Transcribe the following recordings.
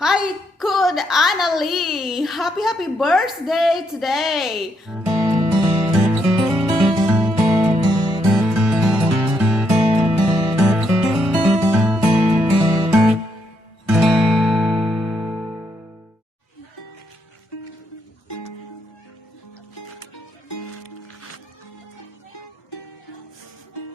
Hi, good Analie! Happy birthday today!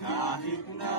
Kahit na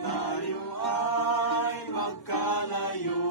tayo ay magkalayo,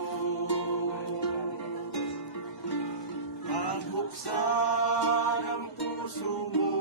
magbuksan ang puso mo,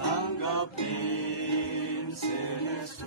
tanggapin si Jesus.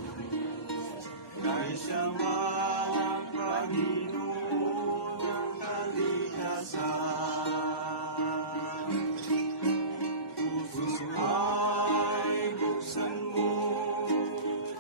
Dahil siya ang Panginoon ng kalikasan.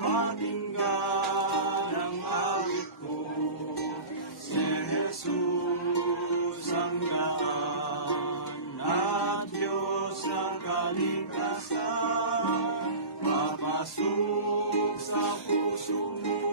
Pakinggan ang awit ko, si Jesus ang daan at Diyos ang kaligtasan. Papasok sa puso mo,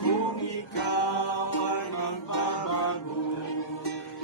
kung ikaw ay magbabago.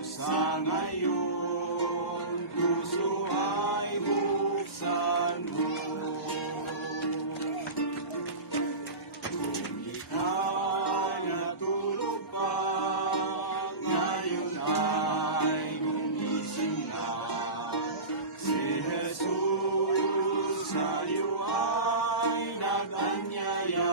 Sa ngayon, puso ay buksan mo.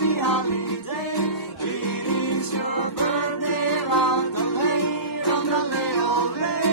happy, happy day. It is your birthday, round the lane, all day.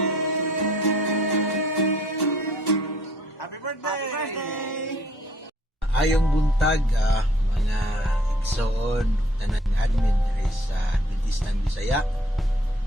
Happy birthday! Happy birthday! Ayong buntag mga igsoon tanan nga admin diri sa Adventistang Bisaya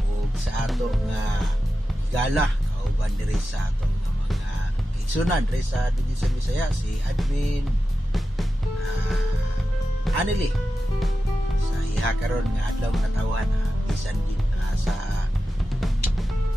ug sa ato nga gala kauban diri sa ato nga mga igsunan diri sa Adventistang Bisaya si admin Analie sa iha karon nga adlaw nga tawhan bisan din sa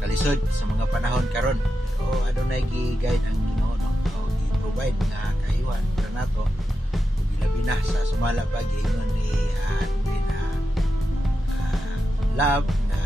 kalisod sa mga panahon karon pero adunay gi-guide ang Ginoo no i-provide nga kayuhan para nato bilabi na sa sumala pag ingon ni admin love na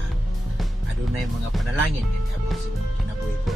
adunay mga panalangin kanya po sa imong kinabuhi po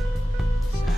sa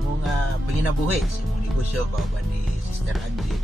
imong panginabuhi sa imong negosyo kauban ni Sister Angie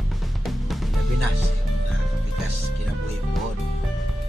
bilabi na sa imong kapikas kinabuhi po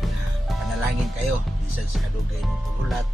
na panalangin kayo bisan sa kadugay ng pagulat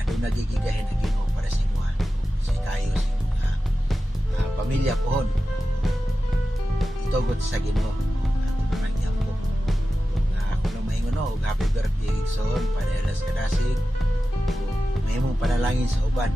adunay gigigahin ang Ginoo para sa imo sa kayo sa imong pamilya pohon itugot sa Ginoo ato na lang po ako lang maingon og happy birthday son padelas kadasig may mong panalangin sa uban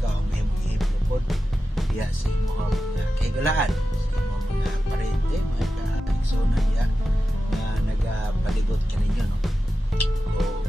ikaw may mong ihipod diya sa imong mga kaigalaan sa imong mga parente mga kaigsonan diya nga nagapaligot kaninyo no o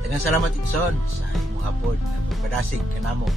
daghang salamat igsoon sa imong hapon nga pagpadasig kanamo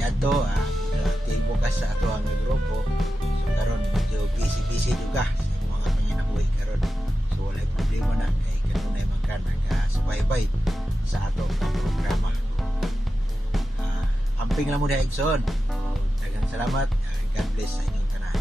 ato tibo ka sa ato ang grupo so karon medyo busy juga sa mga panginabuhi karon so wala problema na kay kanunay man ka nagasubaybay sa ato ang programa amping lang mo dahil Igsoon daghang salamat God bless sa inyong tanan.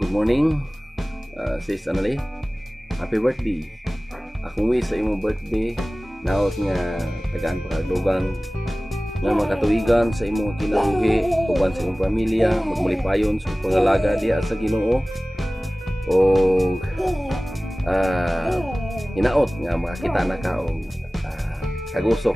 Good morning sis Analie, happy birthday. Akong wish sa imong birthday naot nga tagaan pa kagdugang nga makatuigan sa imong kinabuhi uban sa imong pamilya magmalipayon sa pangalaga diha sa Ginoo o hinaot nga makakita na ka og kagusok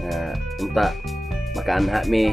nga unta makaanha mi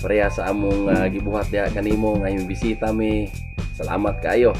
pareha sa among gibuhat diha kanimo nga imong bisita mi. Salamat kaayo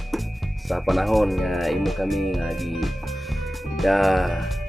sa panahon nga imo kami nga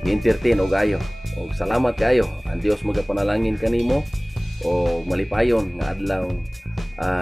gi-entertain og ayo. Og salamat kayo. Ang Dios magapanalangin kanimo o malipayon nga adlaw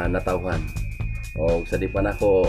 natawhan. Og sa di pa nako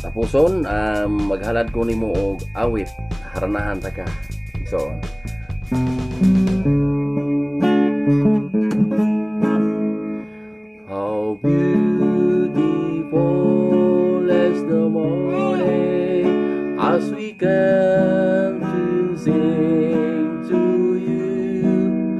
tapuson maghalad ko nimo og awit haranahan ta ka. So how beautiful is the morning as we come to sing to you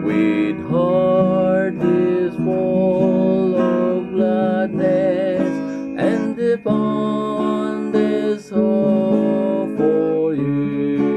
with heart is full of gladness and the fondest hope for you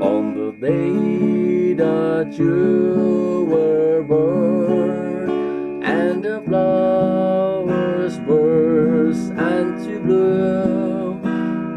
on the day that you were born and the flowers burst and to bloom.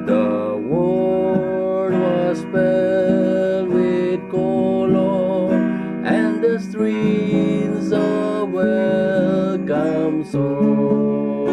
The world was filled with color and the streets of welcome song.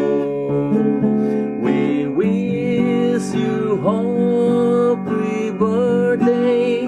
We wish you happy birthday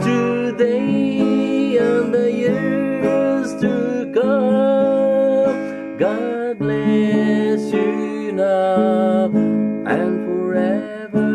today and the years to come. God bless you now and forever.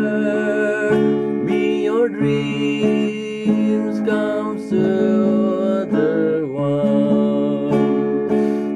May your dreams come to the one.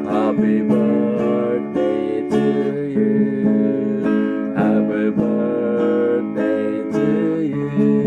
Happy birthday to you. Happy birthday to you.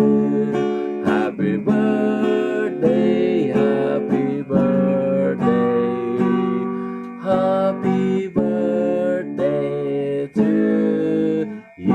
Happy birthday. Happy birthday. Happy birthday to you.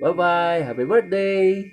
Bye-bye. Happy birthday.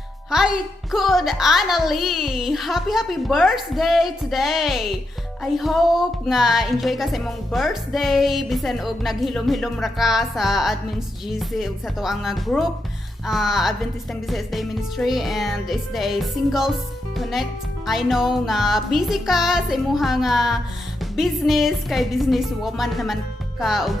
Hi, good Analie. Happy birthday today. I hope nga enjoy ka sa imong birthday bisan og naghilom-hilom ra ka sa Admins GC ug sa to ang group Adventistang Bisaya Ministry and SDA Singles Connect. I know nga busy ka sa imuha nga business kay businesswoman naman ka og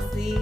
si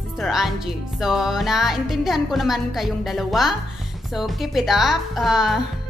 Sister Angie. So naintindihan ko naman kayong dalawa. So keep it up.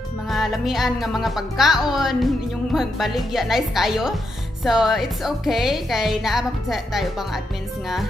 Mga lamian nga mga pagkaon inyong magbaligya nice kayo, so it's okay kay naa tayo pang admins nga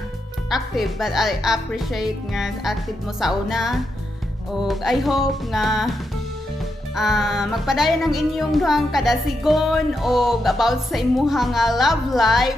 active, but I appreciate nga active mo sa una og I hope nga magpadayon ang inyong duhang kadasigon og about sa imuha nga love life.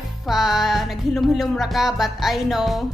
Naghilom-hilom ra ka but I know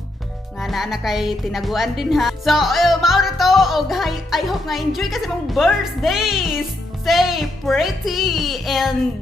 nga na kay tinaguan din ha. So maura to og I hope nga enjoy kasi mong birthdays. Stay pretty and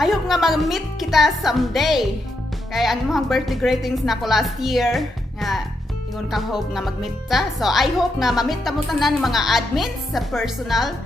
I hope nga mag-meet kita someday. Kaya ang imong birthday greetings na ko last year nga ingon ka hope nga mag-meet ta. So I hope nga ma-meet ta mo tanan mga admins sa personal.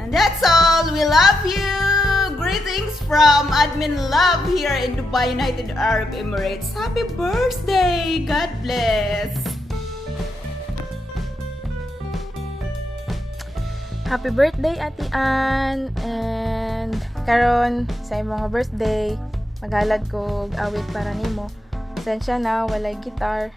And that's all. We love you. Greetings from Admin Love here in Dubai, United Arab Emirates. Happy birthday! God bless! Happy birthday, Ate Ann! And karon sa imong birthday, maghalad ko og awit para nimo. Sensya na, walay guitar.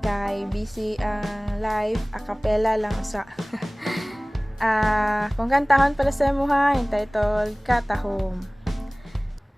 Kay busy ang live, a cappella lang sa. Kung kantahon pala sa mo ha, yung title, Katahom.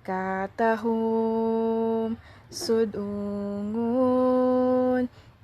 Katahom, sudungon,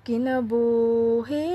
kinabuhi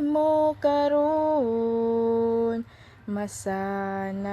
mo karon, masanag,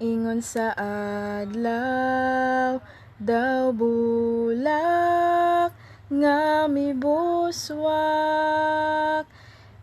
ingon sa adlaw, daw bulak, nga mibuswak,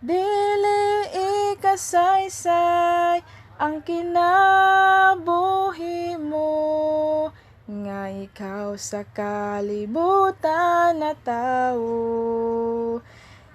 dili ikasaysay ang kinabuhi mo, nga ikaw sa kalibutan na tao.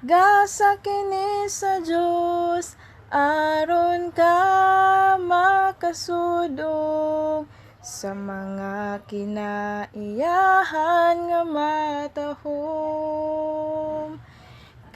Gasa kini sa Diyos aron ka makasudong sa mga kinaiyahan nga matahom.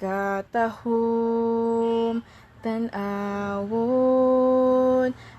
Katahom, tan-awon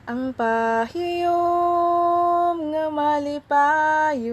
ang pahiyom nga malipayon,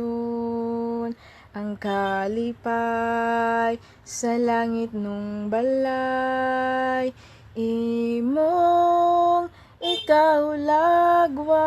ang kalipay sa langit nung balay, imong ikaw lagway,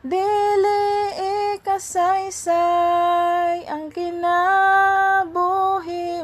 dili ikasaysay ang kinabuhi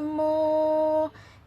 mo,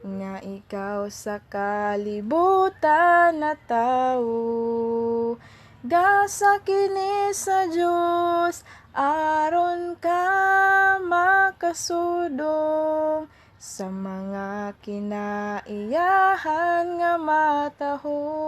nga ikaw sa kalibutan na tao. Gasa kini sa Diyos aron ka makasudong sa mga kinaiyahan nga matahom.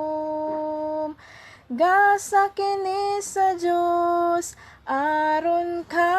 Gasa kini sa Diyos aron ka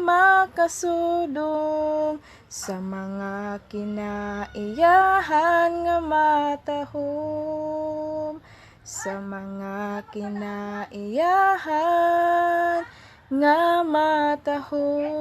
makasudong sa mga kinaiyahan nga matahom, sa mga kinaiyahan nga matahom.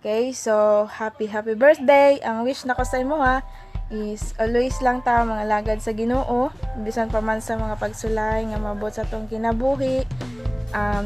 Okay, so happy birthday. Ang wish na ko sa imo ha is always lang ta mga lagad sa Ginoo, bisan pa man sa mga pagsulay nga mabot sa tong kinabuhi.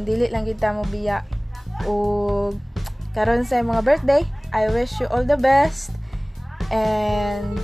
Dili lang kita mo biya. O karon sa mga birthday, I wish you all the best and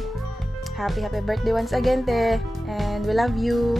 happy birthday once again te, and we love you.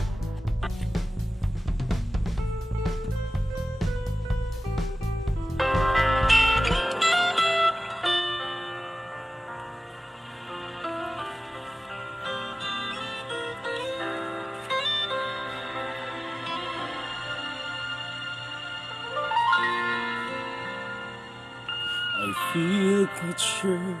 I feel quite sure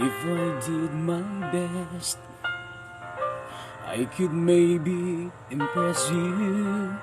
if I did my best, I could maybe impress you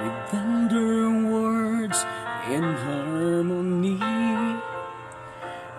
with tender words and harmony,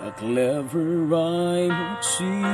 a clever rhyme or two.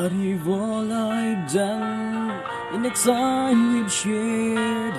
What if all I've done in the time we've shared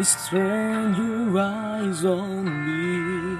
is turn your eyes on me?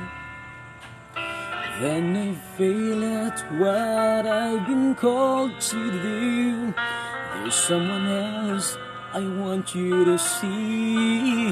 Then I fail at what I've been called to do. There's someone else I want you to see.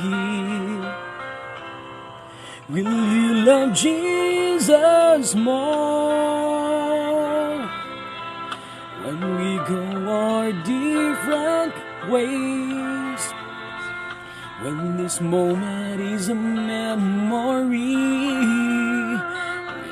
Will you love Jesus more when we go our different ways? When this moment is a memory,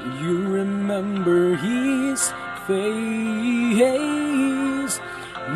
will you remember His face?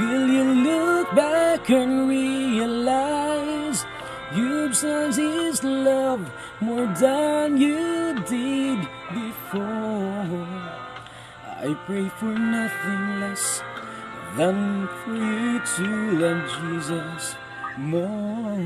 Will you look back and realize you've sensed His love more than you did before? I pray for nothing less than for you to love Jesus more.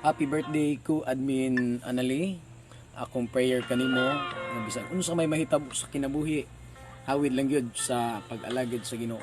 Happy birthday ko Admin Analie. Akong prayer kanimo nga bisan unsa may mahitabo sa kinabuhi, hawid lang gyud sa pag-alagad sa Ginoo.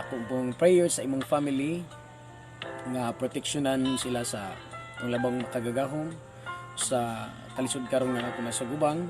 Akong pong prayer sa imong family nga proteksyonan sila sa ang labang makagagahom sa kalisod karon nga ako nasa gubang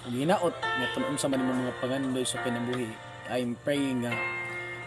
ug hinaot nga unsa man imong mga pangandoy sa kinabuhi. I'm praying nga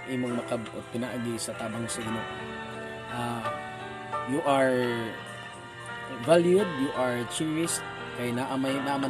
imong makabot pinaagi sa tabang sa Ginoo. You are valued, you are cherished, kay naaman ang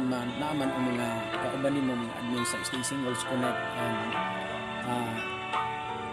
mga kauban nimo mga admin sa Stay Singles Connect and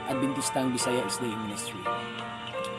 Adventistang Bisaya SDA Ministry.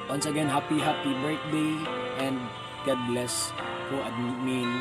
Once again, happy birthday and God bless po Admin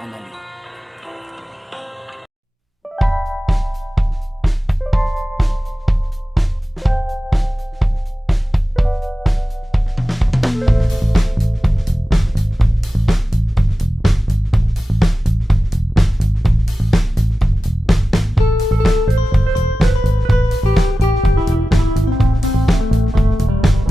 Analie.